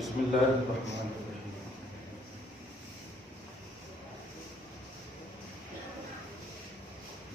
بسم اللہ الرحمن الرحیم۔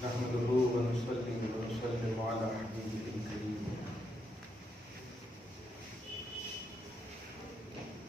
نحمده ونصلي ونسلم على حبیبہ الکریم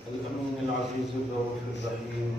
الامین العزیز الرؤوف الرحیم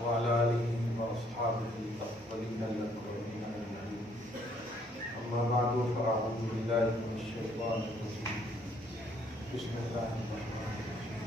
وعلى آلہ واصحابہ الافضلین الاکرمین اجمعین۔ اما بعد فاعوذ باللہ من الشیطان الرجیم۔ بسم اللہ الرحمن الرحیم۔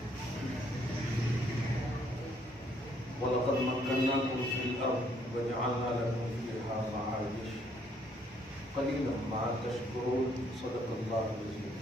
وَلَقَدْ مَكَّنَّاكُمْ فِي الْأَرْضِ وَجَعَلْنَا لَكُمْ فِيهَا مَعَايِشَ قَلِيلًا مَا تَشْكُرُونَ۔ صدق اللہ العظیم۔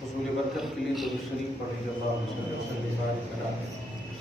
حصول برکت کے لیے درود شریف پڑھیے۔ اللہم صلی وسلم وبارک علی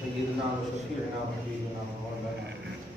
سیدنا و شفیعنا و حبیبنا مولانا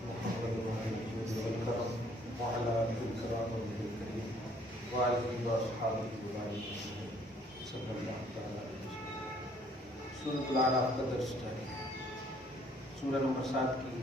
محمد الجود والکرم وعلی آلہ الکرام والکریم وآلہ واصحابہ وبارک صلی اللہ تعالی علیہ وسلم۔ سورۃ الاعراف کا درس جاری ہے۔ سورہ نمبر 7 کی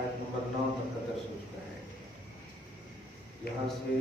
آیت نمبر 9 تک کا درس ہو چکا ہے۔ یہاں سے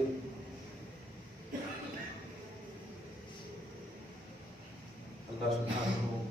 اللہ سبحانہ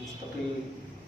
مستقل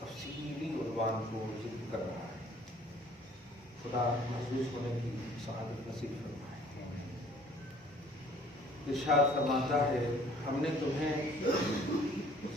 تفصیلی عنوان کو ذکر کر رہا ہے۔ خدا محسوس ہونے کی سعادت نصیب فرمائے۔ ارشاد فرماتا ہے، ہم نے تمہیں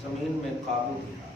زمین میں قابو دیا،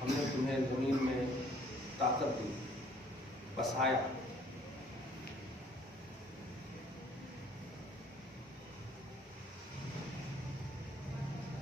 ہم نے تمہیں زمین میں طاقت دی، بسایا۔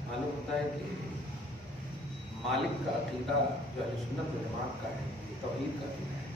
معلوم ہوتا ہے کہ مالک کا عقیدہ جو اہل سنت و جماعت کا ہے، یہ توحید کا عقیدہ ہے۔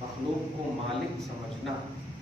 مخلوق کو مالک سمجھنا،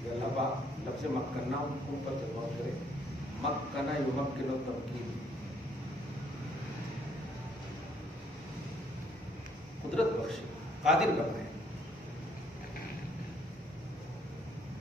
یہ اللہ پاک لفظ مکنہ حکم پر غور کرے، مکنہ یمکن التمکین، قدرت بخشی، قادر بنائے،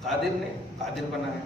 قادر نے قادر بنایا،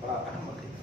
بڑا اہم عقیدہ۔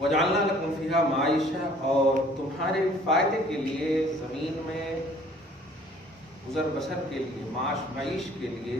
وَجَعَلْنَا لَكُمْ فِيهَا مَعَيْشَةً، اور تمہارے فائدے کے لیے زمین میں گزر بسر کے لیے، معاش معیش کے لیے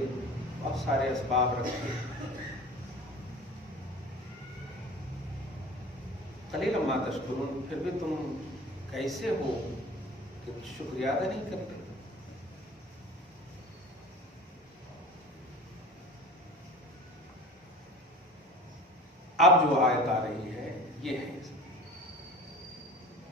بہت سارے اسباب رکھے۔ قلیلا ما تشکرون، پھر بھی تم کیسے ہو کہ شکریہ ادا نہیں کرتے۔ اب جو آیت آ رہی ہے یہ ہے،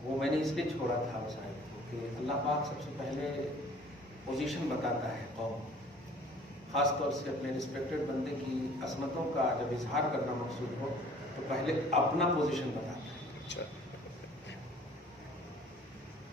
وہ میں نے اس لیے چھوڑا تھا اس آیت کو کہ اللہ پاک سب سے پہلے پوزیشن بتاتا ہے قوم، خاص طور سے اپنے رسپیکٹڈ بندے کی عظمتوں کا جب اظہار کرنا مقصود ہو تو پہلے اپنا پوزیشن بتاتا ہے۔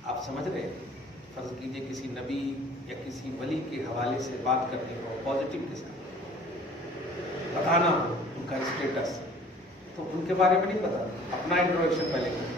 آپ سمجھ رہے ہیں؟ فرض کیجئے کسی نبی یا کسی ولی کے حوالے سے بات کرنی ہو پازیٹیو کے ساتھ، بتانا ہو ان کا اسٹیٹس، تو ان کے بارے میں نہیں بتاتا، اپنا انٹروڈکشن پہلے کریں،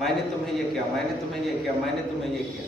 میں نے تمہیں یہ کیا، میں نے تمہیں یہ کیا، میں نے تمہیں یہ کیا۔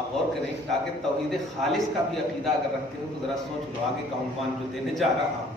آپ غور کریں تاکہ توحید خالص کا بھی عقیدہ اگر رکھتے ہو تو ذرا سوچ لو آگے کا عنوان جو دینے جا رہا ہوں۔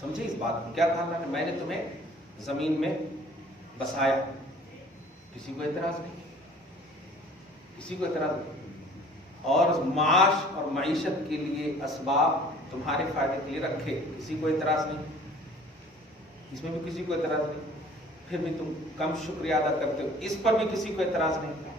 سمجھے اس بات کو؟ کیا کہا میں نے تمہیں زمین میں بسایا، کسی کو اعتراض نہیں، کسی کو اعتراض نہیں، اور معاش اور معیشت کے لیے اسباب تمہارے فائدے کے لیے رکھے، کسی کو اعتراض نہیں، اس میں بھی کسی کو اعتراض نہیں، پھر بھی تم کم شکریہ ادا کرتے ہو، اس پر بھی کسی کو اعتراض نہیں۔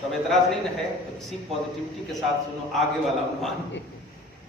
تب اعتراض نہیں ہے تو اسی پازیٹیوٹی کے ساتھ سنو آگے والا عنوان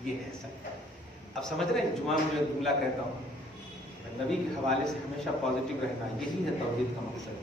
یہ ہے سر۔ اب سمجھ رہے ہیں؟ جمعہ میں جملہ کہتا ہوں، نبی کے حوالے سے ہمیشہ پازیٹیو رہنا، یہی ہے توحید کا مقصد۔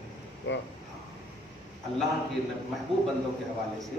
اللہ کے محبوب بندوں کے حوالے سے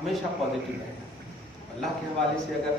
ہمیشہ پازیٹیو رہنا۔ اللہ کے حوالے سے اگر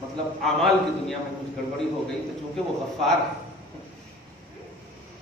مطلب اعمال کی دنیا میں کچھ گڑبڑی ہو گئی تو چونکہ وہ غفار ہے،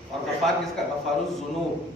اور غفار کس کا؟ غفار الذنوب،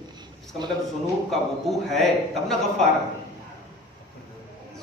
اس کا مطلب ذنوب کا وقوع ہے تب نہ غفار ہے،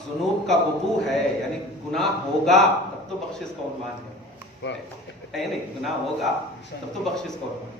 ذنوب کا وقوع ہے یعنی گناہ ہوگا تب تو بخشش کا عنوان ہے نہیں، گناہ ہوگا تب تو بخشش کا عنوان ہے۔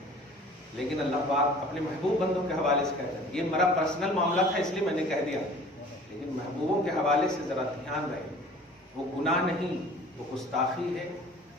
لیکن اللہ پاک اپنے محبوب بندوں کے حوالے سے کہتا ہے، یہ میرا پرسنل معاملہ تھا اس لیے میں نے کہہ دیا، لیکن محبوبوں کے حوالے سے ذرا دھیان رہے، وہ گناہ نہیں، وہ گستاخی ہے،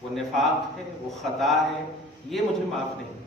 وہ نفاق ہے، وہ خطا ہے، یہ مجھے معاف نہیں۔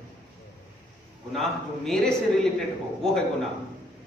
گناہ جو میرے سے ریلیٹڈ ہو وہ ہے گناہ،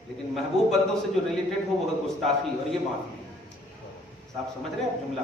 لیکن محبوب بندوں سے جو ریلیٹڈ ہو وہ ہے گستاخی، اور یہ معافی۔ صاحب سمجھ رہے ہیں آپ جملہ؟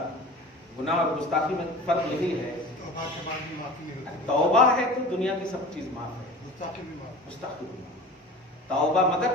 گناہ اور گستاخی میں فرق یہی ہے، توبہ کے بعد بھی معافی نہیں ہوتی، توبہ ہے تو دنیا کی سب چیز معاف ہے، گستاخی بھی معاف، گستاخی بھی معاف۔ توبہ مگر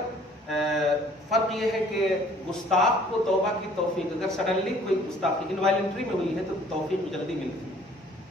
فرق یہ ہے کہ گستاخ کو توبہ کی توفیق اگر سڈنلی کوئی گستاخی انوائلنٹری میں ہوئی ہے تو توفیق جلدی ملتی ہے،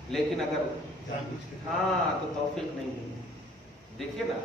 لیکن اگر ہاں تو توفیق نہیں ملی۔ دیکھیے نا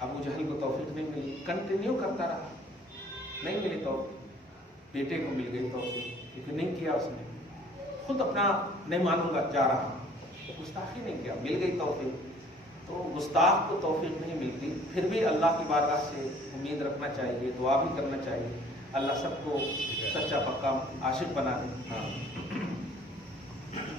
ابو جہل کو توفیق نہیں ملی، کنٹینیو کرتا رہا، نہیں ملی توفیق، بیٹے کو مل گئی توفیق کیونکہ نہیں کیا اس نے، خود اپنا نہیں مانوں گا جا رہا، گستاخی نہیں کیا، مل گئی توفیق۔ تو گستاخ کو توفیق نہیں ملتی، پھر بھی اللہ کی بارگاہ سے امید رکھنا چاہیے، دعا بھی کرنا چاہیے، اللہ سب کو سچا پکا عاشق بنا دے۔ ہاں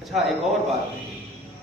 اچھا ایک اور بات ہے،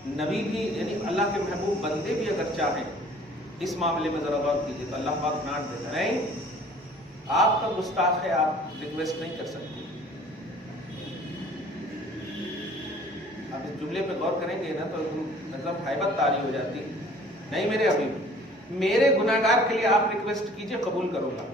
نبی بھی یعنی اللہ کے محبوب بندے بھی اگر چاہیں اس معاملے میں ذرا غور کیجیے تو اللہ پاک ڈانٹ دیتا نہیں، آپ کا گستاخ ہے، آپ ریکویسٹ نہیں کر سکتے۔ آپ اس جملے پہ غور کریں گے نا تو مطلب حیبت طاری ہو جاتی، نہیں میرے حبیب، میرے گناہگار کے لیے آپ ریکویسٹ کیجئے، قبول کروں گا،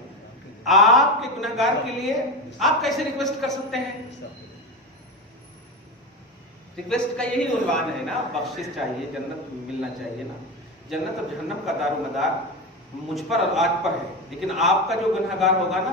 آپ کے گناہگار کے لیے آپ کیسے ریکویسٹ کر سکتے ہیں؟ ریکویسٹ کا یہی عنوان ہے نا، بخشش چاہیے، جنت ملنا چاہیے نا، جنت اور جہنم کا دار و مدار مجھ پر اور آج پر ہے، لیکن آپ کا جو گناہگار ہوگا نا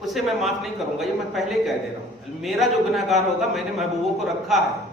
اسے میں معاف نہیں کروں گا، یہ میں پہلے ہی کہہ دے رہا ہوں، میرا جو گناہگار ہوگا میں نے محبوبوں کو رکھا ہے،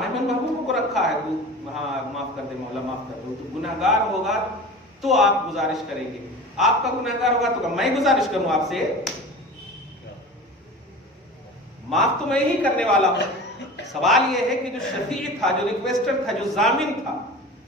میں نے محبوبوں کو رکھا ہے، ہاں معاف کر دے مولا معاف کر دو، تو گناہگار ہوگا تو آپ گزارش کریں گے، آپ کا گناہگار ہوگا تو میں گزارش کروں آپ سے، معاف تو میں ہی کرنے والا ہوں۔ سوال یہ ہے کہ جو شفیع تھا، جو ریکویسٹر تھا، جو ضامن تھا،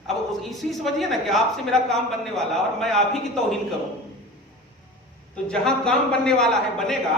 اب اسی سمجھیے نا کہ آپ سے میرا کام بننے والا اور میں آپ ہی کی توہین کروں، تو جہاں کام بننے والا ہے بنے گا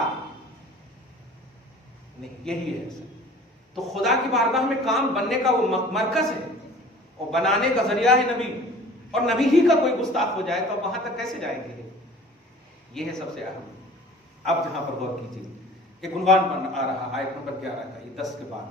نہیں، یہی ہے سر۔ تو خدا کی بارگاہ میں کام بننے کا وہ مرکز ہے اور بنانے کا ذریعہ ہے نبی، اور نبی ہی کا کوئی گستاخ ہو جائے تو وہاں تک کیسے جائیں گے؟ یہ ہے سب سے اہم۔ اب جہاں پر غور کیجیے، ایک عنوان بن آ رہا آیت نمبر 11 کا، یہ 10 کے بعد،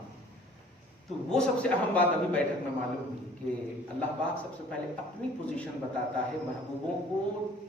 تو وہ سب سے اہم بات ابھی بیٹھک میں معلوم ہوئی کہ اللہ پاک سب سے پہلے اپنی پوزیشن بتاتا ہے محبوبوں کو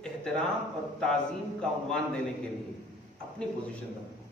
احترام اور تعظیم کا عنوان دینے کے لیے، اپنی پوزیشن بتاتا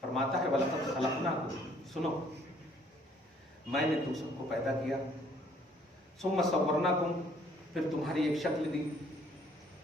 فرماتا ہے وَلَقَدْ خَلَقْنَاكُمْ، سنو میں نے تم سب کو پیدا کیا، ثُمَّ صَوَّرْنَاكُمْ، پھر تمہاری ایک شکل دی،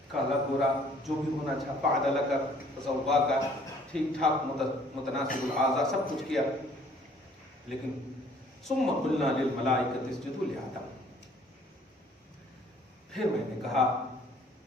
کالا گورا جو بھی ہونا چاہا، فَعَدَلَكَ فَسَوَّاكَ، ٹھیک ٹھاک متناسب الاعضاء سب کچھ کیا، لیکن ثُمَّ قُلْنَا لِلْمَلَائِكَةِ اسْجُدُوا لِآدَمَ، پھر میں نے کہا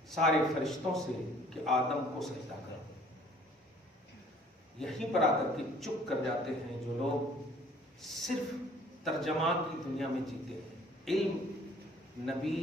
سارے فرشتوں سے کہ آدم کو سجدہ کرو۔ یہیں پر آ کر کے چپ کر جاتے ہیں جو لوگ صرف ترجمہ کی دنیا میں جیتے ہیں، علم، نبی،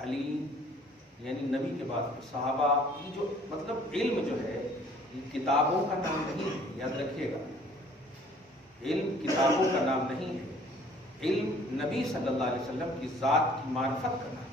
علی، یعنی نبی کے بعد صحابہ، یہ جو مطلب علم جو ہے یہ کتابوں کا نام نہیں ہے، یاد رکھیے گا، علم کتابوں کا نام نہیں ہے، علم نبی صلی اللہ علیہ وسلم کی ذات کی معرفت کا نام ہے،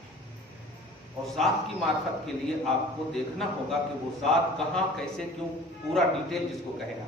اور ذات کی معرفت کے لیے آپ کو دیکھنا ہوگا کہ وہ ذات کہاں کیسے کیوں، پورا ڈیٹیل جس کو کہے گا۔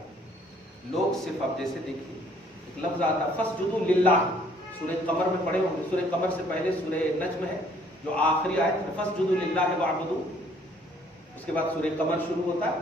لوگ صرف اب جیسے دیکھیے ایک لفظ آتا فَاسْجُدُوا لِلَّهِ، سورہ قمر میں پڑھے ہوں گے، سورہ قمر سے پہلے سورہ نجم ہے جو آخری آیت ہے فَاسْجُدُوا لِلَّهِ وَاعْبُدُوا، اس کے بعد سورہ قمر شروع ہوتا ہے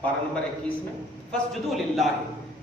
پارہ نمبر 21 میں، فَاسْجُدُوا لِلَّهِ،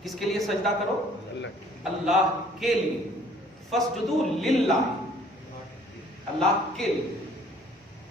کس کے لیے سجدہ کرو؟ اللہ کے لیے، فَاسْجُدُوا لِلَّهِ، اللہ کے لیے،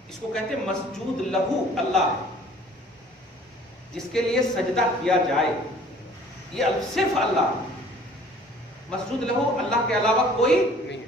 اس کو کہتے ہیں مسجود لہو، اللہ جس کے لیے سجدہ کیا جائے، یہ صرف اللہ، مسجود لہو، اللہ کے علاوہ کوئی نہیں،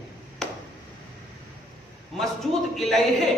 مسجود الیہ،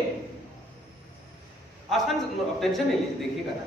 آسان سے ٹینشن نہیں لیجیے، دیکھیے گا نا،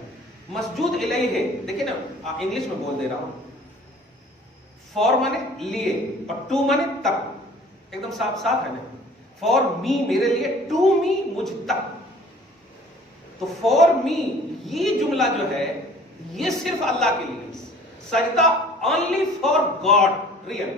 مسجود الیہ، دیکھیں نا انگلش میں بول دے رہا ہوں، فور مانے لیے اور ٹو مانے تک، ایک دم صاف صاف ہے نا، فور می میرے لیے، ٹو می مجھ تک، تو فور می یہ جملہ جو ہے یہ صرف اللہ کے لیے، سجدہ اونلی فار گاڈ ریئل،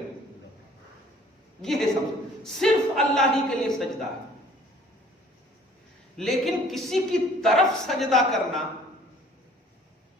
یہ ہے سب صرف اللہ ہی کے لیے سجدہ ہے، لیکن کسی کی طرف سجدہ کرنا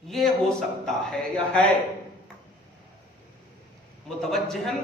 یہ ہو سکتا ہے یا ہے متوجہن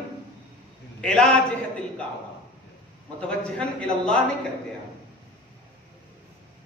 الی جہت الکعبہ، متوجہن الی اللہ نہیں کہتے ہیں،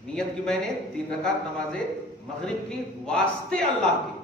نیت کی میں نے 3 رکعت نماز مغرب کی واسطے اللہ کی،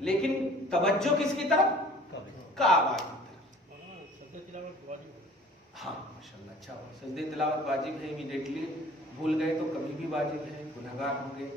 لیکن توجہ کس کی طرف؟ کعبہ کی طرف. ہاں ماشاءاللہ اچھا ہو. سجدے تلاوت واجب ہے، امیڈیٹلی بھول گئے تو کبھی بھی واجب ہے، گنہگار ہوں گے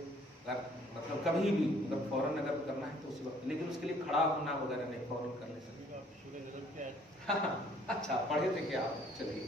مطلب کبھی بھی، اگر فوراً اگر کرنا ہے تو اسی وقت، لیکن اس کے لیے کھڑا ہونا وغیرہ نہیں، فوراً کر لے سکتے. ہاں اچھا پڑھے تھے کیا آپ؟ چلیے.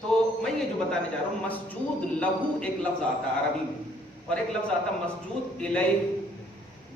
تو میں یہ جو بتانے جا رہا ہوں، مسجود لہو ایک لفظ آتا ہے عربی میں، اور ایک لفظ آتا ہے مسجود الیہ.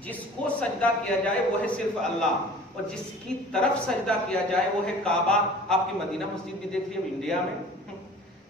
جس کو سجدہ کیا جائے وہ ہے صرف اللہ، اور جس کی طرف سجدہ کیا جائے وہ ہے کعبہ. آپ کی مدینہ مسجد بھی دیکھ لیے انڈیا میں،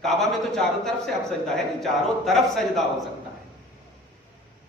کعبہ میں تو چاروں طرف سے آپ سجدہ ہے نہیں، چاروں طرف سجدہ ہو سکتا ہے.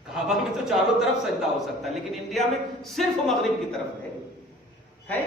کعبہ میں تو چاروں طرف سجدہ ہو سکتا ہے، لیکن انڈیا میں صرف مغرب کی طرف ہے.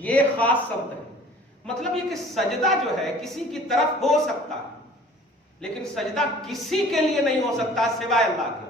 یہ خاص سبد ہے. مطلب یہ کہ سجدہ جو ہے کسی کی طرف ہو سکتا ہے، لیکن سجدہ کسی کے لیے نہیں ہو سکتا سوائے اللہ کے.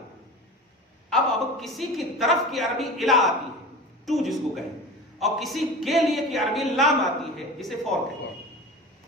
اب کسی کی طرف کی عربی الہ آتی ہے، ٹو جس کو کہیں، اور کسی کے لیے کی عربی لام آتی ہے جسے فور کہیں.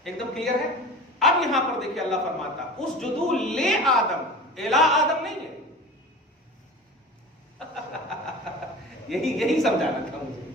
ایک دم کلیئر ہے. اب یہاں پر دیکھیں اللہ فرماتا اسجدوا لے آدم، الہ آدم نہیں ہے. یہی سمجھانا تھا مجھے.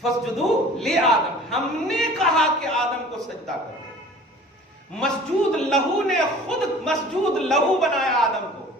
فسجدوا لے آدم، ہم نے کہا کہ آدم کو سجدہ کرو. مسجود لہو نے خود مسجود لہو بنایا آدم کو.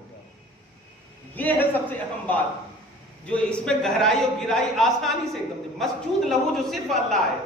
یہ ہے سب سے اہم بات جو اس میں گہرائی اور گہرائی آسانی سے ایک دم. مسجود لہو جو صرف اللہ ہے،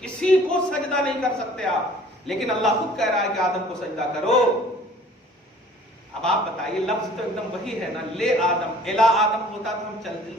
کسی کو سجدہ نہیں کر سکتے آپ، لیکن اللہ خود کہہ رہا ہے کہ آدم کو سجدہ کرو. اب آپ بتائیے لفظ تو ایک دم وہی ہے نا، لے آدم، الہ آدم ہوتا تو ہم چلتے.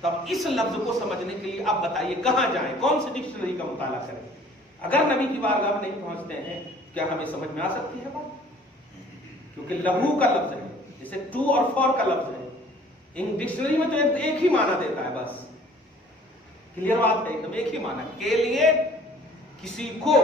تو اب اس لفظ کو سمجھنے کے لیے آپ بتائیے کہاں جائیں، کون سی ڈکشنری کا مطالعہ کریں. اگر نبی کی بارگاہ میں نہیں پہنچتے ہیں کیا ہمیں سمجھ میں آ سکتی ہے بات؟ کیونکہ لہو کا لفظ ہے، جیسے ٹو اور فور کا لفظ ہے. ان ڈکشنری میں تو ایک ہی معنی دیتا ہے، بس کلیئر بات ہے، ایک دم ایک ہی معنی کے لیے، کسی کو.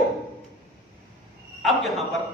اب یہاں پر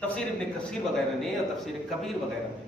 تفسیر ابن کثیر وغیرہ نے اور تفسیر کبیر وغیرہ نے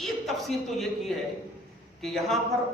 ایک تفسیر تو یہ کی ہے کہ یہاں پر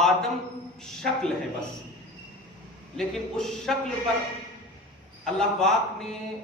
آدم شکل ہے بس، لیکن اس شکل پر اللہ پاک نے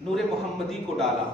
نور محمدی کو ڈالا،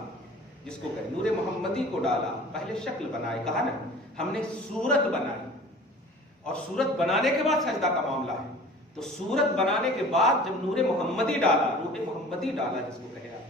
جس کو کہے نور محمدی کو ڈالا. پہلے شکل بنائے، کہا نا ہم نے صورت بنائی، اور صورت بنانے کے بعد سجدہ کا معاملہ ہے. تو صورت بنانے کے بعد جب نور محمدی ڈالا، روح محمدی ڈالا جس کو کہے،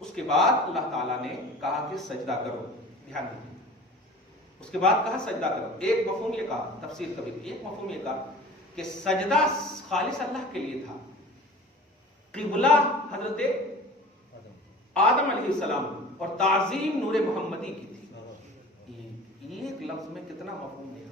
اس کے بعد اللہ تعالیٰ نے کہا کہ سجدہ کرو. دھیان دیجیے، اس کے بعد کہا سجدہ کرو. ایک مفہوم یہ کہا تفسیر کبیر، ایک مفہوم یہ کہا کہ سجدہ خالص اللہ کے لیے تھا، قبلہ حضرت آدم علیہ السلام اور تعظیم نور محمدی کی تھی. ایک لفظ میں کتنا مفہوم دیا.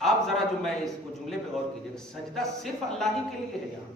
آپ ذرا جو میں اس کو جملے پہ غور کیجئے، سجدہ صرف اللہ ہی کے لیے ہے. یہاں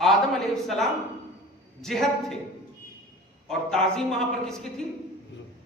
آدم علیہ السلام جہت تھے اور تعظیم وہاں پر کس کی تھی؟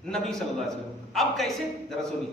نبی صلی اللہ علیہ وسلم. اب کیسے؟ ذرا سنیے،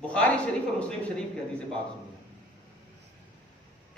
بخاری شریف اور مسلم شریف کی حدیث پاک سنیے.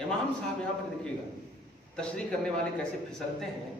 امام صاحب یہاں پر دیکھیے گا تشریح کرنے والے کیسے پھسلتے ہیں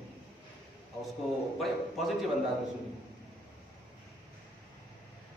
اور اس کو بڑے پازیٹیو انداز میں سنیے.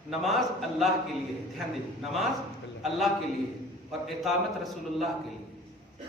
نماز اللہ کے لیے ہے، دھیان دیجیے، نماز اللہ کے لیے ہے اور اقامت رسول اللہ کے لیے.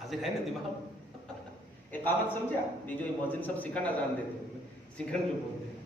حاضر ہے نا دماغ؟ اقامت سمجھا؟ یہ جو مؤذن سب سکھن اذان دیتے ہیں، سکھن جو بولتے ہیں،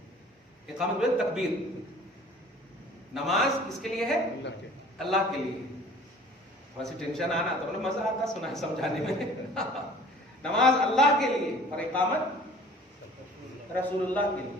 اقامت بولے تکبیر. نماز کس کے لیے ہے؟ اللہ کے لیے. تھوڑا سی ٹینشن آنا تو مزہ آتا سنا سمجھانے میں. نماز اللہ کے لیے اور اقامت رسول اللہ کے لیے.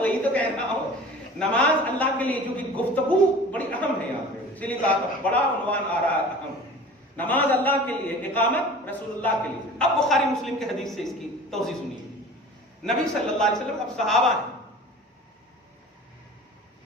وہی تو کہہ رہا ہوں، نماز اللہ کے لیے، کیونکہ گفتگو بڑی اہم ہے یہاں پہ، اسی لیے بڑا عنوان آ رہا ہے اہم. نماز اللہ کے لیے، اقامت رسول اللہ کے لیے. اب بخاری مسلم کی حدیث سے اس کی توضیح سنیے. نبی صلی اللہ علیہ وسلم اب صحابہ ہیں،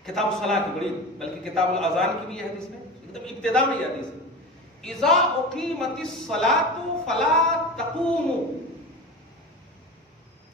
کتاب الصلاۃ کی بڑی، بلکہ کتاب الاذان کی بھی یہ حدیث ہے، ایک دم ابتدا میں یہ حدیث ہے، اذا اقیمت الصلاۃ فلا تقوموا.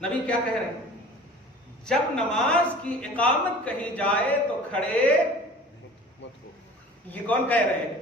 نبی کیا کہہ رہے ہیں؟ جب نماز کی اقامت کہی جائے تو کھڑے مت ہو. یہ کون کہہ رہے ہیں؟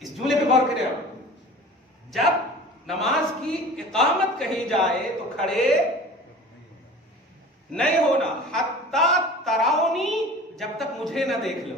اس جملے پہ غور کریں آپ. جب نماز کی اقامت کہی جائے تو کھڑے نہیں ہونا، حتی تراؤنی، جب تک مجھے نہ دیکھ لو.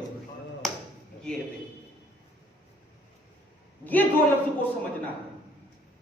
یہ دو لفظ کو سمجھنا ہے،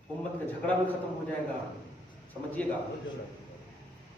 امت کا جھگڑا بھی ختم ہو جائے گا. سمجھیے گا،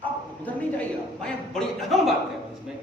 آپ ادھر نہیں جائیے گا. میں بڑی اہم بات کہہ رہا ہوں اس میں.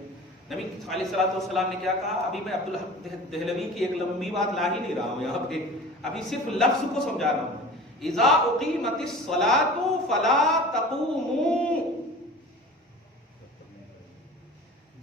نبی علیہ الصلوۃ والسلام نے کیا کہا؟ ابھی میں عبدالحق دہلوی کی ایک لمبی بات لا ہی نہیں رہا ہوں یہاں پہ، ابھی صرف لفظ کو سمجھا رہا ہوں. اذا اقیمت الصلاۃ فلا تقوموا،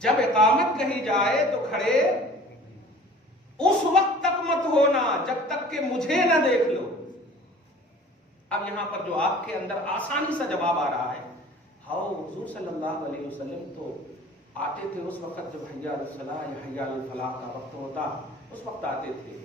جب اقامت کہی جائے تو کھڑے اس وقت تک مت ہونا جب تک کہ مجھے نہ دیکھ لو. اب یہاں پر جو آپ کے اندر آسانی سا جواب آ رہا ہے، ہاؤ حضور صلی اللہ علیہ وسلم تو آتے تھے اس وقت جب حی علی الصلاۃ یا حی علی الفلاح کا وقت ہوتا، اس وقت آتے تھے.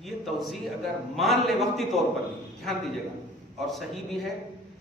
یہ توضیح اگر مان لے وقتی طور پر لی، دھیان دیجیے گا، اور صحیح بھی ہے،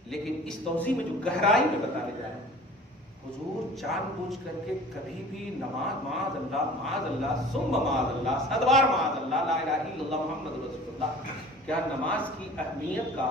لیکن اس توضیح میں جو گہرائی میں بتا دے جائے، حضور جان بوجھ کر کے کبھی بھی نماز معاذ اللہ ثم معاذ اللہ صدوار معاذ اللہ لا الہ الا اللہ محمد رسول اللہ، کیا نماز کی اہمیت کا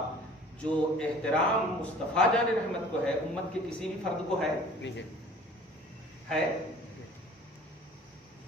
جو احترام مصطفیٰ جان رحمت کو ہے، امت کے کسی بھی فرد کو ہے؟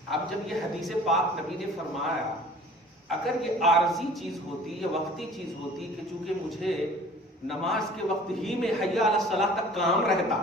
اب جب یہ حدیث پاک نبی نے فرمایا، اگر یہ عارضی چیز ہوتی یا وقتی چیز ہوتی کہ چونکہ مجھے نماز کے وقت ہی میں حی علی الصلاۃ تک کام رہتا،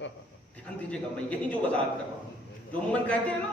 دھیان دیجیے گا، میں یہی جو وضاحت کر رہا ہوں، جو عموماً کہتے ہیں نا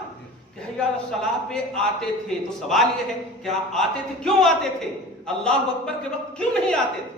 کہ حی علی الصلاۃ پہ آتے تھے، تو سوال یہ ہے کہ آپ آتے تھے، کیوں آتے تھے؟ اللہ اکبر کے وقت کیوں نہیں آتے تھے؟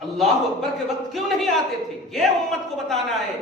اللہ اکبر کے وقت کیوں نہیں آتے تھے؟ یہ امت کو بتانا ہے.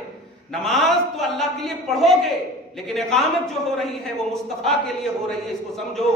نماز تو اللہ کے لیے پڑھو گے، لیکن اقامت جو ہو رہی ہے وہ مصطفیٰ کے لیے ہو رہی ہے، اس کو سمجھو.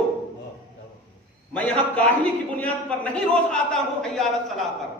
میں یہاں کاہلی کی بنیاد پر نہیں روز آتا ہوں حی علی الصلاۃ پر،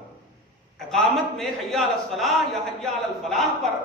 اقامت میں حی علی الصلاۃ یا حی علی الفلاح پر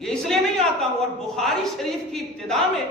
یہ اس لیے نہیں آتا ہوں. اور بخاری شریف کی ابتدا میں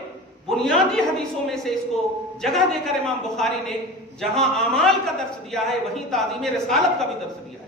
بنیادی حدیثوں میں سے اس کو جگہ دے کر امام بخاری نے جہاں اعمال کا درس دیا ہے وہیں تعظیم رسالت کا بھی درس دیا ہے.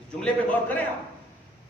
اس جملے پہ غور کریں، آپ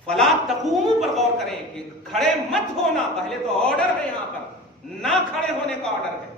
فلا تقوموا پر غور کریں کہ کھڑے مت ہونا، پہلے تو آرڈر ہے، یہاں پر نہ کھڑے ہونے کا آرڈر ہے.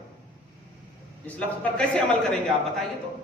اس لفظ پر کیسے عمل کریں گے آپ بتائیے؟ تو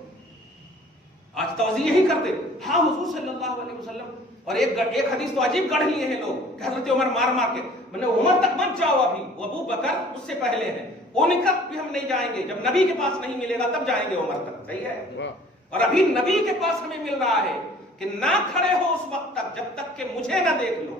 آج توضیح یہی کرتے، ہاں حضور صلی اللہ علیہ وسلم، اور ایک حدیث تو عجیب گڑھ لیے ہیں لوگ کہ حضرت عمر مار کے، میں نے عمر تک مت جاؤ، ابھی وہ ابو بکر اس سے پہلے ہیں، ان تک بھی ہم نہیں جائیں گے، جب نبی کے پاس نہیں ملے گا تب جائیں گے عمر تک. صحیح ہے؟ اور ابھی نبی کے پاس ہمیں مل رہا ہے کہ نہ کھڑے ہو اس وقت تک جب تک کہ مجھے نہ دیکھ لو.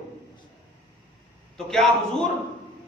تو کیا حضور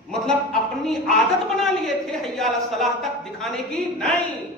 مطلب اپنی عادت بنا لیے تھے حی علی الصلاۃ تک دکھانے کی؟ نہیں،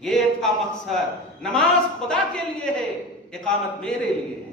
یہ تھا مقصد. نماز خدا کے لیے ہے، اقامت میرے لیے ہے.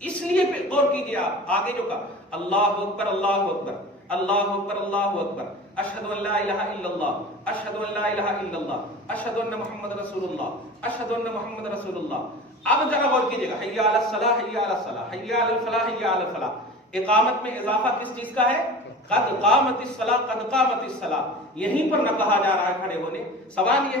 اس لیے غور کیجیے آپ آگے جو کہا، اللہ اکبر اللہ اکبر اللہ اکبر اللہ اکبر، اشہد ان لا الہ الا اللہ اشہد ان لا الہ الا اللہ اشہد ان محمد رسول اللہ اشہد ان محمد رسول اللہ. اب ذرا غور کیجیے گا، حی علی الصلاۃ حی علی الصلاۃ حی علی الفلاح حی علی الفلاح. اقامت میں اضافہ کس چیز کا ہے؟ قد قامت الصلاۃ قد قامت الصلاۃ. یہیں پر نہ کہا جا رہا ہے کھڑے ہونے. سوال یہ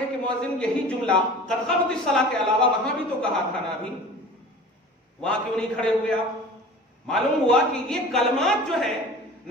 ہے کہ مؤذن یہی جملہ قد قامت الصلاۃ کے علاوہ وہاں بھی تو کہا تھا نا، ابھی وہاں کیوں نہیں کھڑے ہوئے آپ؟ معلوم ہوا کہ یہ کلمات جو ہے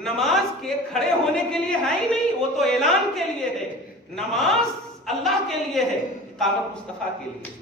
نماز کے کھڑے ہونے کے لیے ہے ہی نہیں، وہ تو اعلان کے لیے ہے. نماز اللہ کے لیے ہے، اقامت مصطفیٰ کے لیے.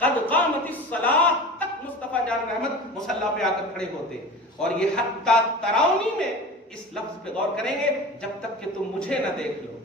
قد قامت الصلاۃ تک مصطفیٰ جان رحمت مصلی پہ آ کر کھڑے ہوتے. اور یہ حتی ترونی میں اس لفظ پہ غور کریں گے، جب تک کہ تم مجھے نہ دیکھ لو.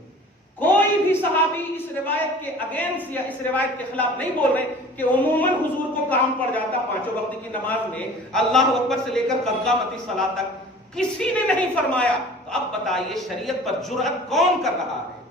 کوئی بھی صحابی اس روایت کے اگینسٹ یا اس روایت کے خلاف نہیں بول رہے کہ عموماً حضور کو کام پڑ جاتا پانچوں وقت کی نماز میں اللہ اکبر سے لے کر قد قامت الصلاۃ تک. کسی نے نہیں فرمایا. تو اب بتائیے شریعت پر جرأت کون کر رہا ہے؟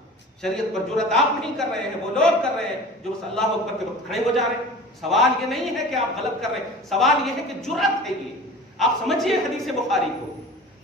شریعت پر جرأت آپ نہیں کر رہے ہیں، وہ لوگ کر رہے ہیں جو بس اللہ اکبر کے وقت کھڑے ہو جا رہے ہیں. سوال یہ نہیں ہے کہ آپ غلط کر رہے ہیں، سوال یہ ہے کہ جرأت ہے. یہ آپ سمجھیے حدیث بخاری کو،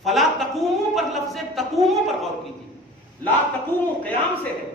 فلا تقوموا پر لفظ تقوموا پر غور کیجیے. لا تقوموا قیام سے ہے،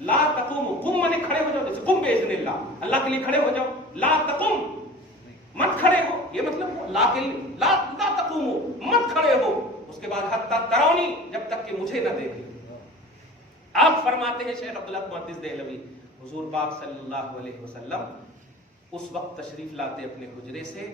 لا تقوموا قم مانے کھڑے ہو جاؤ، جیسے قم باذن اللہ، اللہ کے لیے کھڑے ہو جاؤ. لا تقم مت کھڑے ہو، یہ مطلب لا تقوموا مت کھڑے ہو. اس کے بعد حتی ترونی جب تک کہ مجھے نہ دیکھ لو. آپ فرماتے ہیں شیخ عبدالحق محدث دہلوی، حضور پاک صلی اللہ علیہ وسلم اس وقت تشریف لاتے اپنے حجرے سے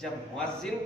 جب مؤذن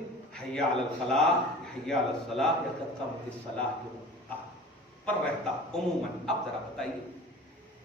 حی علی الفلاح حی علی الصلاۃ یا قد قامت الصلاۃ پر رہتا عموماً. اب ذرا بتائیے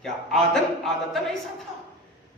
کیا عادتاً ایسا تھا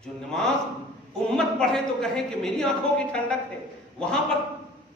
جو نماز امت پڑھے تو کہیں کہ میری آنکھوں کی ٹھنڈک ہے، وہاں پر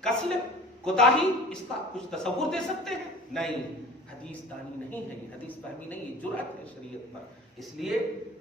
کسل کوتاہی اس کا کچھ تصور دے سکتے ہیں؟ نہیں، حدیث دانی نہیں ہے، یہ حدیث فہمی نہیں ہے، جرأت ہے شریعت پر. اس لیے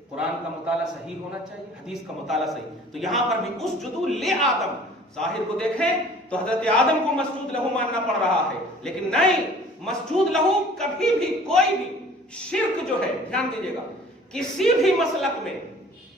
قرآن کا مطالعہ صحیح ہونا چاہیے، حدیث کا مطالعہ صحیح. تو یہاں پر بھی اس جدو لے آدم ظاہر کو دیکھیں تو حضرت آدم کو مسجود لہو ماننا پڑ رہا ہے. لیکن نہیں، مسجود لہو کبھی بھی کوئی بھی شرک جو ہے، دھیان دیجیے گا، کسی بھی مسلک میں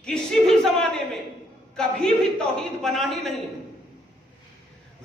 کسی بھی زمانے میں کبھی بھی توحید بنا ہی نہیں.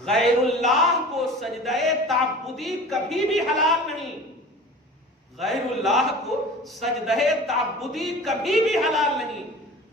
غیر اللہ کو سجدہ تعبدی کبھی بھی حلال نہیں. غیر اللہ کو سجدہ تعبدی کبھی بھی حلال نہیں.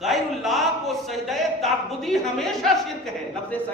غیر اللہ کو سجدہ تعبدی ہمیشہ شرک ہے. لفظ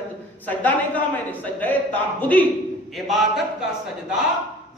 سجدہ نہیں کہا میں نے، سجدہ تعبدی، عبادت کا سجدہ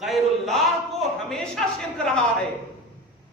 غیر اللہ کو ہمیشہ شرک رہا ہے.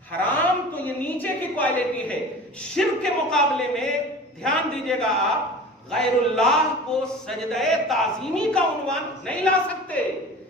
حرام تو یہ نیچے کی کوالٹی ہے. شرک کے مقابلے میں دھیان دیجئے گا، آپ غیر اللہ کو سجدہ تعظیمی کا عنوان نہیں لا سکتے.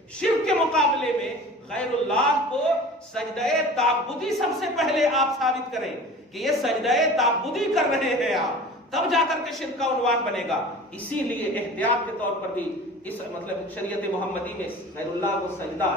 شرک کے مقابلے میں غیر اللہ کو سجدہ تعبدی سب سے پہلے آپ ثابت کریں کہ یہ سجدہ تعبدی کر رہے ہیں آپ، تب جا کر کے شرک کا عنوان بنے گا. اسی لیے احتیاط کے طور پر بھی اس مطلب شریعت محمدی میں غیر اللہ کو سجدہ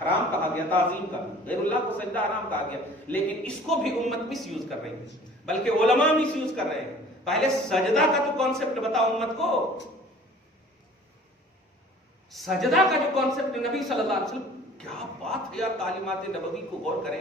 حرام کہا گیا، تعظیم کا غیر اللہ کو سجدہ حرام کہا گیا. لیکن اس کو بھی امت مس یوز کر رہی ہے، بلکہ علماء مس یوز کر رہے ہیں. پہلے سجدہ کا تو کانسیپٹ بتاؤ امت کو. سجدہ کا جو کانسیپٹ نبی صلی اللہ علیہ وسلم، کیا بات ہے یار، تعلیمات نبوی کو غور کریں.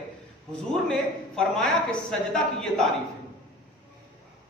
حضور نے فرمایا کہ سجدہ کی یہ تعریف ہے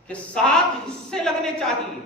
کہ 7 حصے لگنے چاہیے.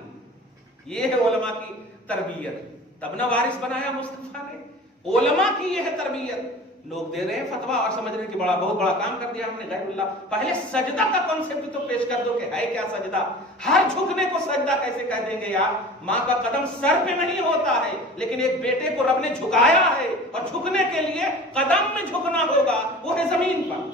یہ ہے علماء کی تربیت. تب نہ وارث بنایا مصطفیٰ نے. علماء کی یہ ہے تربیت. لوگ دے رہے ہیں فتویٰ اور سمجھ رہے ہیں کہ بہت بڑا کام کر دیا ہم نے غیر اللہ. پہلے سجدہ کا کانسیپٹ تو پیش کر دو کہ ہے کیا سجدہ. ہر جھکنے کو سجدہ کیسے کہہ دیں گے یار؟ ماں کا قدم سر پہ نہیں ہوتا ہے، لیکن ایک بیٹے کو رب نے جھکایا ہے، اور جھکنے کے لیے قدم میں جھکنا ہوگا، وہ ہے زمین پر.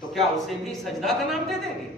تو کیا اسے بھی سجدہ کا نام دے دیں گے؟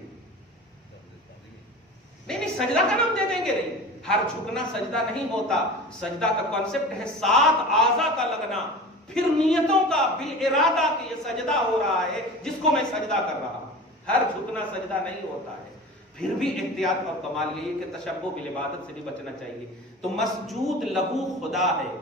نہیں، سجدہ کا نام دے دیں گے نہیں. ہر جھکنا سجدہ نہیں ہوتا. سجدہ کا کانسیپٹ ہے 7 اعضاء کا لگنا، پھر نیتوں کا بالارادہ کہ یہ سجدہ ہو رہا ہے جس کو میں سجدہ کر رہا ہوں. ہر جھکنا سجدہ نہیں ہوتا ہے. پھر بھی احتیاط اور کمال یہ کہ تشبہ بالعبادت سے بھی بچنا چاہیے. تو مسجود لہو خدا ہے،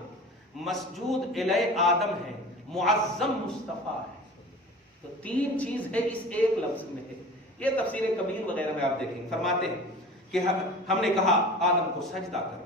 مسجود الی آدم ہے، معظم مصطفیٰ ہے. تو 3 چیز ہے اس ایک لفظ میں ہے. یہ تفسیر کبیر وغیرہ میں آپ دیکھیں فرماتے ہیں کہ ہم نے کہا آدم کو سجدہ کرو.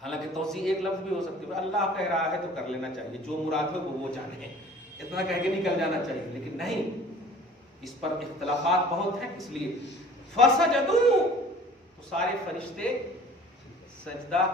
حالانکہ توسیع ایک لفظ بھی ہو سکتی ہے، اللہ کہہ رہا ہے تو کر لینا چاہیے، جو مراد ہو وہ جانے، اتنا کہہ کے نکل جانا چاہیے. لیکن نہیں، اس پر اختلافات بہت ہیں. اس لیے فسجدوا، تو سارے فرشتے سجدہ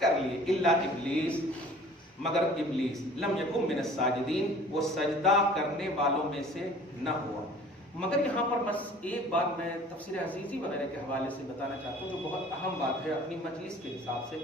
کر لیے، الا ابلیس، مگر ابلیس، لم یکن من الساجدین، وہ سجدہ کرنے والوں میں سے نہ ہوا. مگر یہاں پر بس ایک بات میں تفسیر عزیزی وغیرہ کے حوالے سے بتانا چاہتا ہوں جو بہت اہم بات ہے اپنی مجلس کے حساب سے.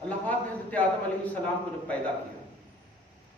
اللہ پاک نے حضرت آدم علیہ السلام کو جب پیدا کیا،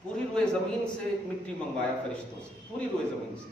پوری روئے زمین سے مٹی منگوایا فرشتوں سے، پوری روئے زمین سے،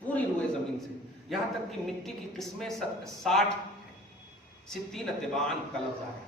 پوری روئے زمین سے، یہاں تک کہ مٹی کی قسمیں 60 60 اتباعاً کا لفظ ہے،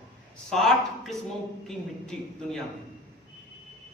60 قسموں کی مٹی دنیا میں.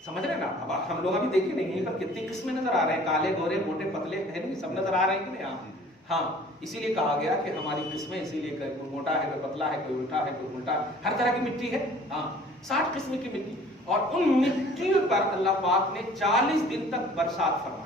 سمجھ رہے نا؟ اب ہم لوگ ابھی دیکھیں نہیں پر کتنی قسمیں نظر آ رہے ہیں، کالے گورے موٹے پتلے ہیں نہیں، سب نظر آ رہے ہیں کہ نہیں؟ ہاں، اسی لیے کہا گیا کہ ہماری قسمیں، اسی لیے کوئی موٹا ہے، کوئی پتلا ہے، کوئی الٹا ہے، کوئی الٹا، ہر طرح کی مٹی ہے. ہاں، 60 قسم کی مٹی. اور ان مٹی پر اللہ پاک نے 40 دن تک برسات فرمایا.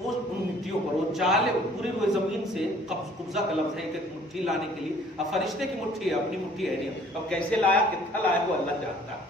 ان مٹیوں پر وہ 40 پوری روئے زمین سے، قبضہ کا لفظ ہے کہ مٹھی لانے کے لیے. اب فرشتے کی مٹھی ہے، اپنی مٹھی ہے نہیں. اب کیسے لایا، کتنا لایا، وہ اللہ جانتا ہے.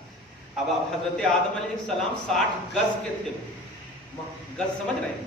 اب آپ حضرت آدم علیہ السلام 60 گز کے تھے. گز سمجھ رہے ہیں؟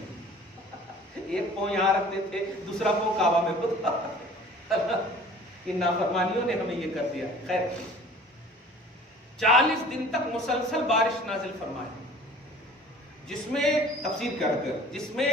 ایک پاؤں یہاں رکھتے تھے، دوسرا پاؤں کعبہ میں خود. ان نافرمانیوں نے ہمیں یہ کر دیا. خیر، 40 دن تک مسلسل بارش نازل فرمائی، جس میں تفسیر کر جس میں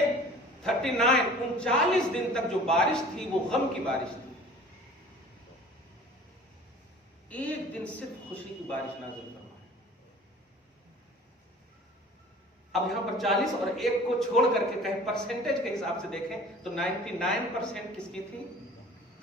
39 دن تک جو بارش تھی وہ غم کی بارش تھی. ایک دن صرف خوشی کی بارش نازل فرمائی. اب یہاں پر 40 اور ایک کو چھوڑ کر کے کہیں پرسنٹیج کے حساب سے دیکھیں تو 99% کس کی تھی؟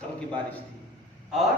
غم کی بارش تھی. اور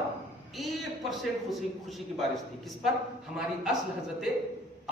1% خوشی کی بارش تھی. کس پر؟ ہماری اصل حضرت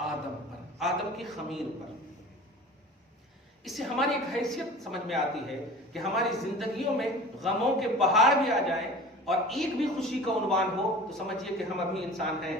آدم پر، آدم کی خمیر پر. اس سے ہماری ایک حیثیت سمجھ میں آتی ہے کہ ہماری زندگیوں میں غموں کے پہاڑ بھی آ جائیں اور ایک بھی خوشی کا عنوان ہو تو سمجھیے کہ ہم ابھی انسان ہیں.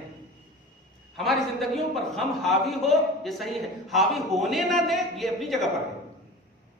ہماری زندگیوں پر غم حاوی ہو یہ صحیح ہے، حاوی ہونے نہ دے یہ اپنی جگہ پر ہے.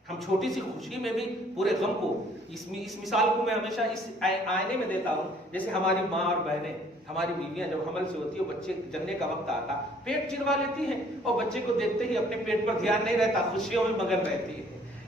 ہم چھوٹی سی خوشی میں بھی پورے غم کو اس مثال کو میں ہمیشہ اس آئینے میں دیتا ہوں، جیسے ہماری ماں اور بہنیں، ہماری بیویاں جب حمل سے ہوتی ہے، بچے جننے کا وقت آتا، پیٹ چروا لیتی ہیں اور بچے کو دیکھتے ہی اپنے پیٹ پر دھیان نہیں رہتا، خوشیوں میں مگن رہتی ہے.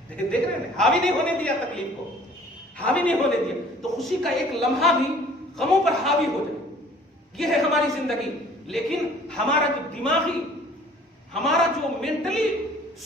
دیکھ رہے ہیں، حاوی نہیں ہونے دیا تکلیف کو، حاوی نہیں ہونے دیا. تو خوشی کا ایک لمحہ بھی غموں پر حاوی ہو جائے، یہ ہے ہماری زندگی. لیکن ہمارا جو دماغی، ہمارا جو مینٹلی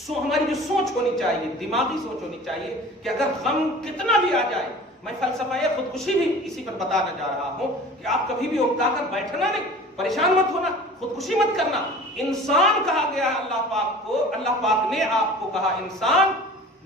ہماری جو سوچ ہونی چاہیے، دماغی سوچ ہونی چاہیے کہ اگر غم کتنا بھی آ جائے، میں فلسفہ خودکشی بھی اسی پر بتانا جا رہا ہوں کہ آپ کبھی بھی اکتا کر بیٹھنا نہیں، پریشان مت ہونا، خودکشی مت کرنا. انسان کہا گیا اللہ پاک کو، اللہ پاک نے آپ کو کہا انسان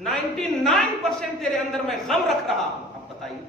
99% تیرے اندر میں غم رکھ رہا ہوں. اب بتائیے،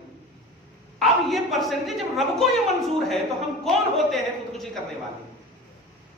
اب یہ پرسنٹیج جب رب کو یہ منظور ہے تو ہم کون ہوتے ہیں خودکشی کرنے والے؟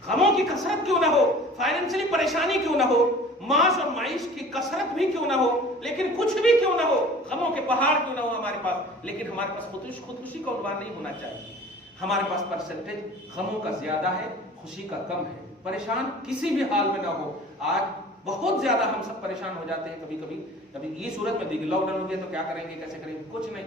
غموں کی کثرت کیوں نہ ہو، فائنینشلی پریشانی کیوں نہ ہو، ماس اور معیش کی کثرت بھی کیوں نہ ہو، لیکن کچھ بھی کیوں نہ ہو، غموں کے پہاڑ کیوں نہ ہو ہمارے پاس، لیکن ہمارے پاس خودکشی کا عنوان نہیں ہونا چاہیے. ہمارے پاس پرسنٹیج غموں کا زیادہ ہے، خوشی کا کم ہے. پریشان کسی بھی حال میں نہ ہو. آج بہت زیادہ ہم سب پریشان ہو جاتے ہیں کبھی یہ صورت میں دیکھیے لاک ڈاؤن ہو گیا تو کیا کریں گے، کیسے کریں گے، کچھ نہیں.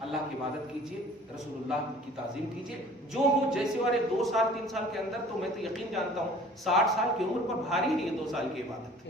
اللہ کی عبادت کیجیے، رسول اللہ کی تعظیم کیجیے، جو ہو جیسے. اور 2 سال 3 سال کے اندر تو میں تو یقین جانتا ہوں 60 سال کی عمر پر بھاری نہیں ہے 2 سال کی عبادت.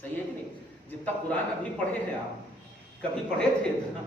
صحیح ہے کہ نہیں؟ جتنا قرآن ابھی پڑھے ہیں آپ، کبھی پڑھے تھے اتنا؟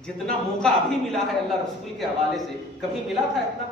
جتنا موقع ابھی ملا ہے اللہ رسول کے حوالے سے، کبھی ملا تھا اتنا؟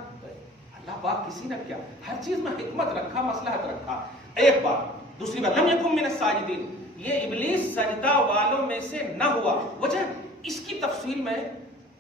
اللہ پاک کسی نے کیا ہر چیز میں حکمت رکھا، مصلحت رکھا. ایک بات. دوسری بات، لم یکن من الساجدین، یہ ابلیس سجدہ والوں میں سے نہ ہوا. وجہ اس کی تفصیل میں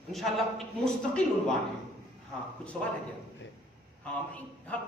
انشاءاللہ ایک مستقل عنوان ہے. ہاں کچھ سوال ہے کیا؟ ہاں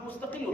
مستقل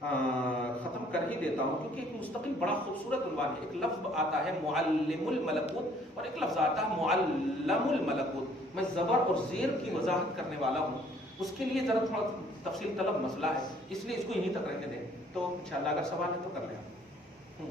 ختم کر ہی دیتا ہوں کیونکہ ایک مستقل بڑا خوبصورت عنوان ہے. ایک لفظ آتا ہے معلم الملکوت اور ایک لفظ آتا ہے معلم الملکوت. میں زبر اور زیر کی وضاحت کرنے والا ہوں، اس کے لیے ذرا تھوڑا تفصیل طلب مسئلہ ہے، اس لیے اس کو یہیں تک رہنے دیں. تو انشاءاللہ اگر سوال ہے تو کر لیں آپ.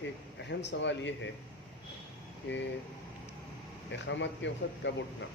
ایک اہم سوال یہ ہے کہ اقامت کے وقت کب اٹھنا.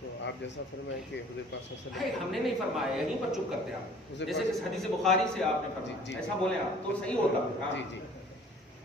تو آپ جیسا فرمائیں کہ حضور پاک صلی اللہ علیہ وسلم، ہم نے نہیں فرمایا، یہیں پر چپ کرتے آپ، جیسے کہ حدیث بخاری سے آپ نے فرمایا، ایسا بولیں آپ تو صحیح ہوتا. جی.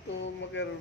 تو مگر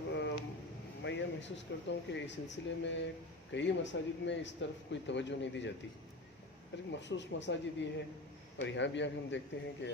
میں یہ محسوس کرتا ہوں کہ اس سلسلے میں کئی مساجد میں اس طرف کوئی توجہ نہیں دی جاتی. اور ایک مخصوص مساجد یہ ہے، اور یہاں بھی آگے ہم دیکھتے ہیں کہ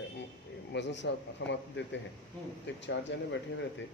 مؤذن صاحب اقامت دیتے ہیں تو ایک 4 جنے بیٹھے ہوئے رہتے،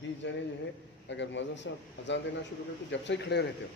20 جنے جو ہے اگر مؤذن صاحب اذان دینا شروع کرتے تو جب سے کھڑے رہتے ہو،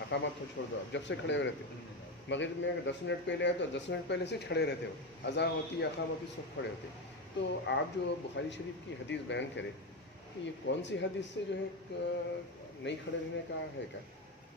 اقامت کو چھوڑ دو آپ، جب سے کھڑے ہوئے رہتے. مغرب میں اگر 10 منٹ پہلے آئے تو 10 منٹ پہلے سے کھڑے رہتے ہو، اذان ہوتی ہے، اقامت ہوتی، سب کھڑے ہوتے. تو آپ جو بخاری شریف کی حدیث بیان کریں کہ یہ کون سی حدیث سے جو ہے نہیں کھڑے رہنے کا ہے؟ کیا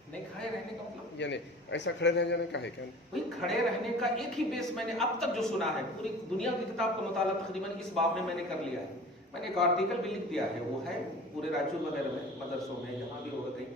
نہیں کھڑے رہنے کا مطلب یعنی ایسا کھڑے رہ جانے کا ہے کیا؟ بھئی کھڑے رہنے کا ایک ہی بیس میں نے اب تک جو سنا ہے، پوری دنیا کی کتاب کا مطالعہ تقریباً اس باب میں نے کر لیا ہے. میں نے ایک آرٹیکل بھی لکھ دیا ہے، وہ ہے پورے رائچور وغیرہ میں مدرسوں میں جہاں بھی ہوگا کہیں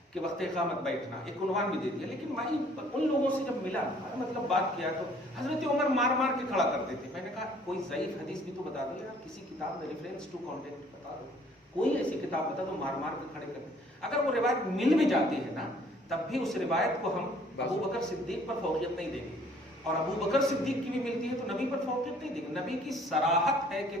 کہ وقت اقامت بیٹھنا، ایک عنوان بھی دے دیا. لیکن میں ان لوگوں سے جب ملا، مطلب بات کیا تو حضرت عمر مار مار کے کھڑا کرتے تھے. میں نے کہا کوئی ضعیف حدیث بھی تو بتا دو یار، کسی کتاب میں ریفرنس ٹو کانٹیکٹ بتا دو، کوئی ایسی کتاب بتا دو مار مار کے کھڑے کرتے. اگر وہ روایت مل بھی جاتی ہے نا تب بھی اس روایت کو ہم ابو بکر صدیق پر فوقیت نہیں دیں گے، اور ابو بکر صدیق کی بھی ملتی ہے تو نبی پر فوقیت نہیں دیں گے. نبی کی صراحت ہے کہ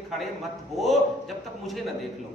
کھڑے مت ہو جب تک مجھے نہ دیکھ لو.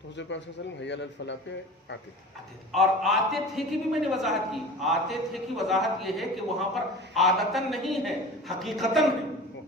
تو حضور پاک صلی اللہ علیہ وسلم حی علی الفلاح پہ آتے تھے، اور آتے تھے کی بھی میں نے وضاحت کی. آتے تھے کی وضاحت یہ ہے کہ وہاں پر عادتاً نہیں ہے، حقیقتاً ہے.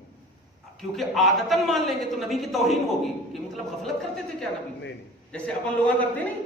کیونکہ عادتاً مان لیں گے تو نبی کی توہین ہوگی کہ مطلب غفلت کرتے تھے کیا نبی؟ نہیں جیسے اپن لوگ کرتے نہیں.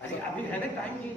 ارے ابھی ہے نا ٹائم کی،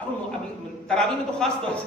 ابھی تراویح میں تو خاص طور سے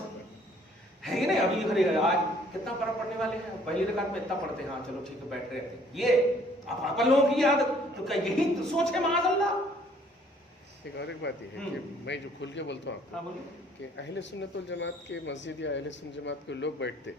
ہے ہی نہیں. ابھی آج کتنا پڑھ پڑھنے والے ہیں، پہلی رکعت میں اتنا پڑھتے ہیں، ہاں چلو ٹھیک ہے بیٹھ رہے تھے. یہ اب اپن لوگوں کی عادت تو کیا یہی سوچ ہے معاذ اللہ. ایک اور ایک بات یہ ہے کہ میں جو کھل کے بولتا ہوں آپ کو کہ اہل سنت والجماعت کے مسجد یا اہل سنت جماعت کے لوگ بیٹھتے،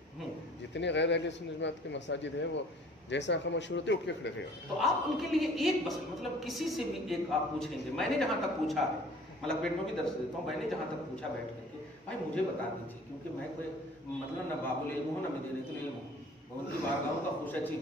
جتنے غیر اہل سنت جماعت کے مساجد ہیں وہ جیسا اقامت شروع ہوتے اٹھ کے کھڑے رہے. تو آپ ان کے لیے ایک بس مطلب کسی سے بھی ایک آپ پوچھ لیں گے. میں نے جہاں تک پوچھا ہے، مطلب پیٹ میں بھی درس دیتا ہوں، میں نے جہاں تک پوچھا بیٹھ کر کے بھائی مجھے بتا دیجیے، کیونکہ میں کوئی مطلب نہ باب العلم ہوں نہ مدینۃ العلم ہوں، میں ان کی بارگاہوں کا خوش اچھی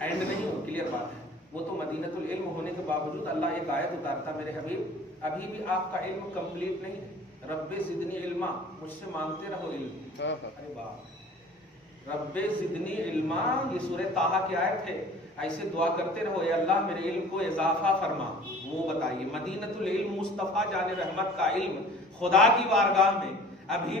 اینڈ نہیں ہوں. کلیئر بات ہے. وہ تو مدینۃ العلم ہونے کے باوجود اللہ ایک آیت اتارتا، میرے حبیب ابھی بھی آپ کا علم کمپلیٹ نہیں ہے، رب زدنی علما، مجھ سے مانگتے رہو علم. ارے باپ، رب زدنی علما، یہ سورہ طٰہٰ کی آیت ہے. ایسے دعا کرتے رہو، اے اللہ میرے علم کو اضافہ فرما. وہ بتائیے مدینۃ العلم مصطفیٰ جان رحمت کا علم خدا کی بارگاہ میں ابھی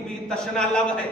بھی تشنا لب ہے،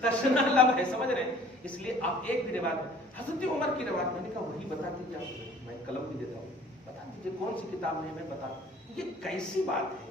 تشنا لب ہے. سمجھ رہے ہیں؟ اس لیے آپ ایک بھی روایت حضرت عمر کی روایت، میں نے کہا وہی بتا دیجیے آپ، میں قلم بھی دیتا ہوں، بتا دیجیے کون سی کتاب میں میں بتا. یہ کیسی بات ہے؟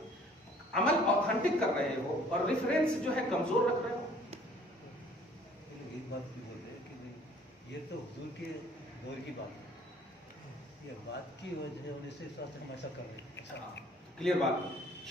عمل آتھینٹک کر رہے ہو اور ریفرنس جو ہے کمزور رکھ رہے ہو. ایک بات بھی بول رہے ہیں کہ یہ تو حضور کے دور کی بات ہے، یہ بات کی وجہ ہونے سے ہم ایسا کر رہے ہیں. کلیئر بات.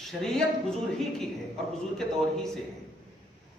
شریعت حضور ہی کی ہے اور حضور کے دور ہی سے ہے.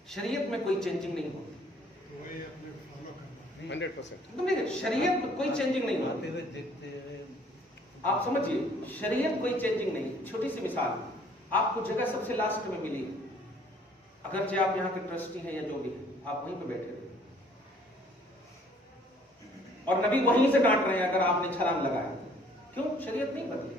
شریعت میں کوئی چینجنگ نہیں ہوتی. وہی اپنے فالو کرنا 100%. شریعت میں کوئی چینجنگ نہیں ہوتی. آتے ہوئے دیکھتے ہوئے آپ سمجھیے شریعت کوئی چینجنگ نہیں. چھوٹی سی مثال، آپ کو جگہ سب سے لاسٹ میں ملی، اگرچہ آپ یہاں کے ٹرسٹی ہیں یا جو بھی ہیں، آپ وہیں پہ بیٹھے تھے اور نبی وہیں سے ڈانٹ رہے ہیں اگر آپ نے چھلانگ لگایا. کیوں؟ شریعت نہیں بدلی.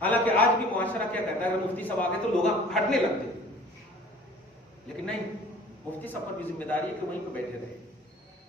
حالانکہ آج بھی معاشرہ کیا کہتا ہے، اگر مفتی صاحب آگے تو لوگ ہٹنے لگتے، لیکن نہیں، مفتی صاحب پر بھی ذمہ داری ہے کہ وہیں پہ بیٹھے رہے.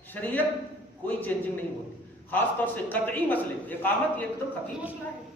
شریعت کوئی چینجنگ نہیں ہوتی. خاص طور سے قطعی مسئلے، اقامت یہ ایک دم قطعی مسئلہ ہے،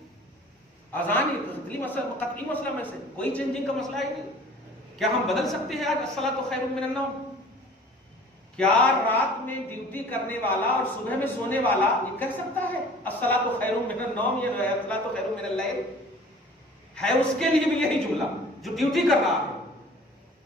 اذان یہ قطعی مسئلہ میں سے کوئی چینجنگ کا مسئلہ ہی نہیں. کیا ہم بدل سکتے ہیں آج الصلاۃ خیر من النوم؟ کیا رات میں ڈیوٹی کرنے والا اور صبح میں سونے والا یہ کہہ سکتا ہے الصلاۃ خیر من النوم؟ یہ جو ہے الصلاۃ خیر من اللیل ہے، اس کے لیے بھی یہی جملہ جو ڈیوٹی کر رہا ہے.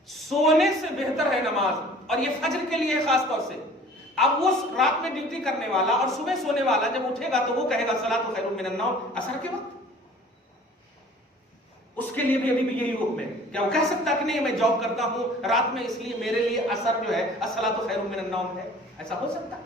سونے سے بہتر ہے نماز، اور یہ فجر کے لیے خاص طور سے. اب وہ رات میں ڈیوٹی کرنے والا اور صبح سونے والا جب اٹھے گا تو وہ کہے گا الصلاۃ خیر من النوم عصر کے وقت. اس کے لیے بھی ابھی بھی یہی حکم ہے. کیا وہ کہہ سکتا کہ نہیں میں جاب کرتا ہوں رات میں اس لیے میرے لیے عصر جو ہے الصلاۃ خیر من النوم ہے؟ ایسا ہو سکتا؟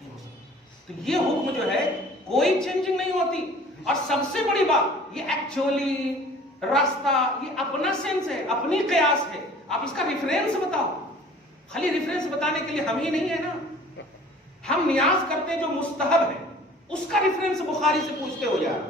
نہیں ہو سکتا. تو یہ حکم جو ہے کوئی چینجنگ نہیں ہوتی. اور سب سے بڑی بات یہ ایکچولی راستہ یہ اپنا سینس ہے، اپنی قیاس ہے. آپ اس کا ریفرنس بتاؤ. خالی ریفرنس بتانے کے لیے ہم ہی نہیں ہے نا، ہم نیاز کرتے جو مستحب ہے اس کا ریفرنس بخاری سے پوچھتے ہو یار.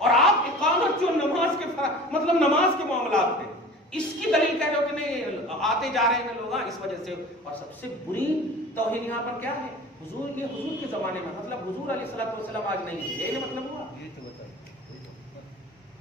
اور آپ اقامت جو نماز کے مطلب نماز کے معاملات ہیں اس کی دلیل کہہ رہے ہو کہ نہیں آتے جا رہے ہیں لوگ اس وجہ سے. اور سب سے بری توہین یہاں پر کیا ہے؟ حضور، یہ حضور کے زمانے میں، مطلب حضور علیہ الصلوۃ والسلام آج نہیں ہے، یہی مطلب ہوا. یہ تو بتا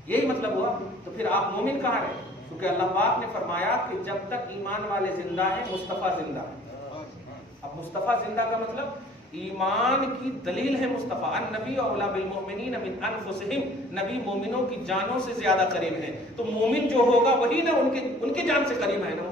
یہی مطلب ہوا. تو پھر آپ مومن کہاں رہے؟ کیونکہ اللہ پاک نے فرمایا کہ جب تک ایمان والے زندہ ہیں مصطفیٰ زندہ ہے. اب مصطفیٰ زندہ کا مطلب ایمان کی دلیل ہے مصطفیٰ. النبی اولیٰ بالمؤمنین من انفسہم، نبی مومنوں کی جانوں سے زیادہ قریب ہے. تو مومن جو ہوگا وہی نا ان کے جان سے قریب ہے نا.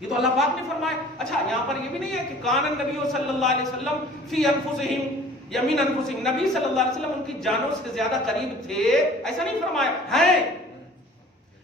یہ تو اللہ پاک نے فرمایا. اچھا یہاں پر یہ بھی نہیں ہے کہ کان النبی صلی اللہ علیہ وسلم فی انفسہم یا من انفسہم، نبی صلی اللہ علیہ وسلم ان کی جانوں سے زیادہ قریب تھے، ایسا نہیں فرمایا ہے.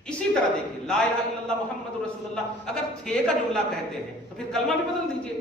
اسی طرح دیکھیے لا الہ الا اللہ محمد رسول اللہ، اگر تھے کا جملہ کہتے ہیں تو پھر کلمہ بھی بدل دیجئے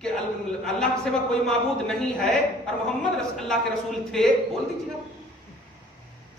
کہ اللہ کے سوا کوئی معبود نہیں ہے اور محمد اللہ کے رسول تھے، بول دیجیے آپ.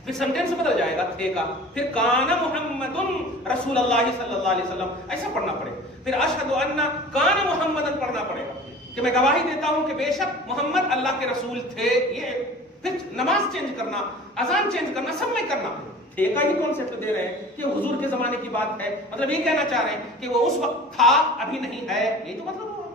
پھر سینٹینس بدل جائے گا تھے کا. پھر کان محمد رسول اللہ صلی اللہ علیہ وسلم ایسا پڑھنا پڑے. پھر اشہد ان کان محمد پڑھنا پڑے گا کہ میں گواہی دیتا ہوں کہ بے شک محمد اللہ کے رسول تھے. یہ پھر نماز چینج کرنا، اذان چینج کرنا، سب میں کرنا. تھے کا ہی کانسیپٹ دے رہے ہیں کہ حضور کے زمانے کی بات ہے، مطلب یہ کہنا چاہ رہے ہیں کہ وہ اس وقت تھا ابھی نہیں ہے. یہی تو مطلب ہوا.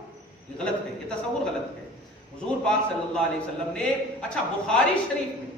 یہ غلط ہے، یہ تصور غلط ہے. حضور پاک صلی اللہ علیہ وسلم نے اچھا بخاری شریف میں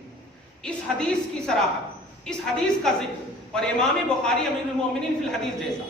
اس حدیث کی صراحت، اس حدیث کا ذکر، اور امام بخاری امیر المومنین فی الحدیث جیسا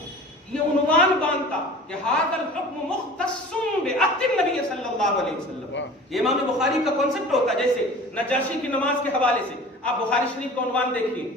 یہ عنوان باندھتا کہ ھذا الحکم مختص بعہد النبی صلی اللہ علیہ وسلم. یہ امام بخاری کا کانسیپٹ ہوتا ہے. جیسے نجاشی کی نماز کے حوالے سے آپ بخاری شریف کا عنوان دیکھیے،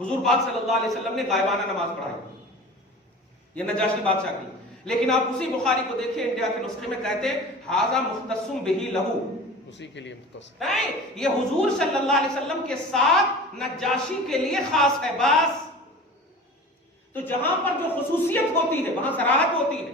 حضور پاک صلی اللہ علیہ وسلم نے غائبانہ نماز پڑھائی، یہ نجاشی بادشاہ کی. لیکن آپ اسی بخاری کو دیکھیں انڈیا کے نسخے میں کہتے ہیں ھذا مختص بہ لہ، اسی کے لیے مختص نہیں، یہ حضور صلی اللہ علیہ وسلم کے ساتھ نجاشی کے لیے خاص ہے بس. تو جہاں پر جو خصوصیت ہوتی ہے وہاں صراحت ہوتی ہے.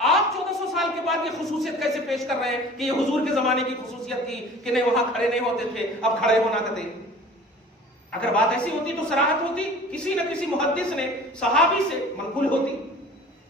آپ 1400 سال کے بعد یہ خصوصیت کیسے پیش کر رہے ہیں کہ یہ حضور کے زمانے کی خصوصیت تھی کہ نہیں وہاں کھڑے نہیں ہوتے تھے اب کھڑے ہونا کہتے. اگر بات ایسی ہوتی تو صراحت ہوتی، کسی نہ کسی محدث نے صحابی سے منقول ہوتی.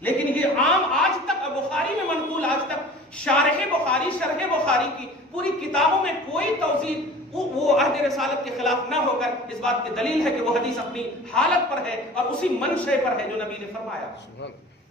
لیکن یہ عام آج تک بخاری میں منقول، آج تک شارح بخاری، شرح بخاری کی پوری کتابوں میں کوئی توضیح وہ عہد رسالت کے خلاف نہ ہو کر اس بات کی دلیل ہے کہ وہ حدیث اپنی حالت پر ہے اور اسی منشے پر ہے جو نبی نے فرمایا.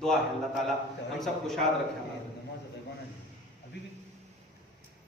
دعا ہے اللہ تعالیٰ ہم سب کو شاد رکھے. نماز غائبانہ ابھی بھی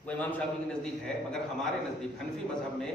وہ امام شافعی کے نزدیک ہے، مگر ہمارے نزدیک حنفی مذہب میں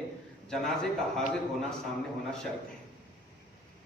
جنازے کا حاضر ہونا، سامنے ہونا شرط ہے.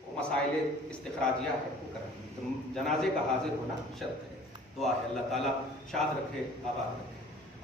وہ مسائل استخراجیہ ہے وہ کریں، تو جنازے کا حاضر ہونا شرط ہے. دعا ہے اللہ تعالیٰ شاد رکھے، آباد رکھے.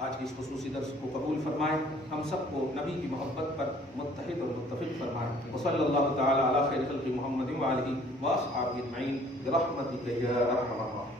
آج کی اس خصوصی درس کو قبول فرمائے، ہم سب کو نبی کی محبت پر متحد اور متفق فرمائے. وصلی اللہ تعالیٰ علی خیر خلق محمد وآلہ وأصحابہ اجمعین برحمتک یا ارحم الراحمین.